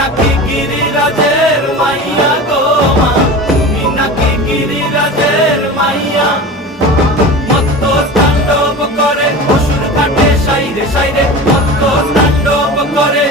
নাকি গিরিরাজের মাইয়া গো মা, তুমি নাকি গিরিরাজের মাইয়া। মত্ত তাণ্ডব করে অসুর কাটে সাইরে সাইরে, মত্ত তাণ্ডব করে,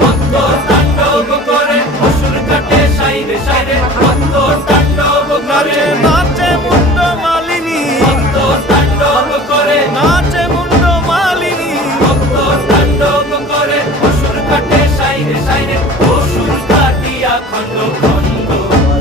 মত্ত তাণ্ডব করে অসুর কাটে সাইরে সাইরে, মত্ত তাণ্ডব করে। নাচে মুন্ড মালিনী, মত্ত তাণ্ডব করে, নাচে মুন্ড মালিনী, মত্ত তাণ্ডব করে অসুর কাটে সাইরে সাইরে, অসুর কাটিয়া খণ্ড খণ্ড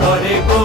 করে গো,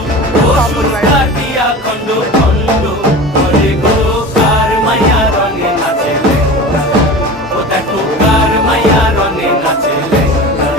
অসুর কাটিয়া খণ্ড খণ্ড করে গো। কার মায়া রঙে নাচে লেঙ্গা, ও দেখো কার মায়া রঙে নাচে লেঙ্গা।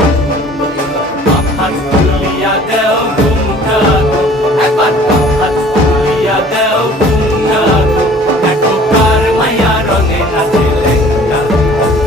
হাত তুলিয়া দেও ঘুমটা গো, একবার হাত তুলিয়া দেও ঘুমটা গো, দেখো কার মায়া রঙে নাচে লেঙ্গা,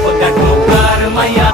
ও দেখো কার মায়া।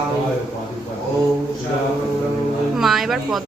মা এবার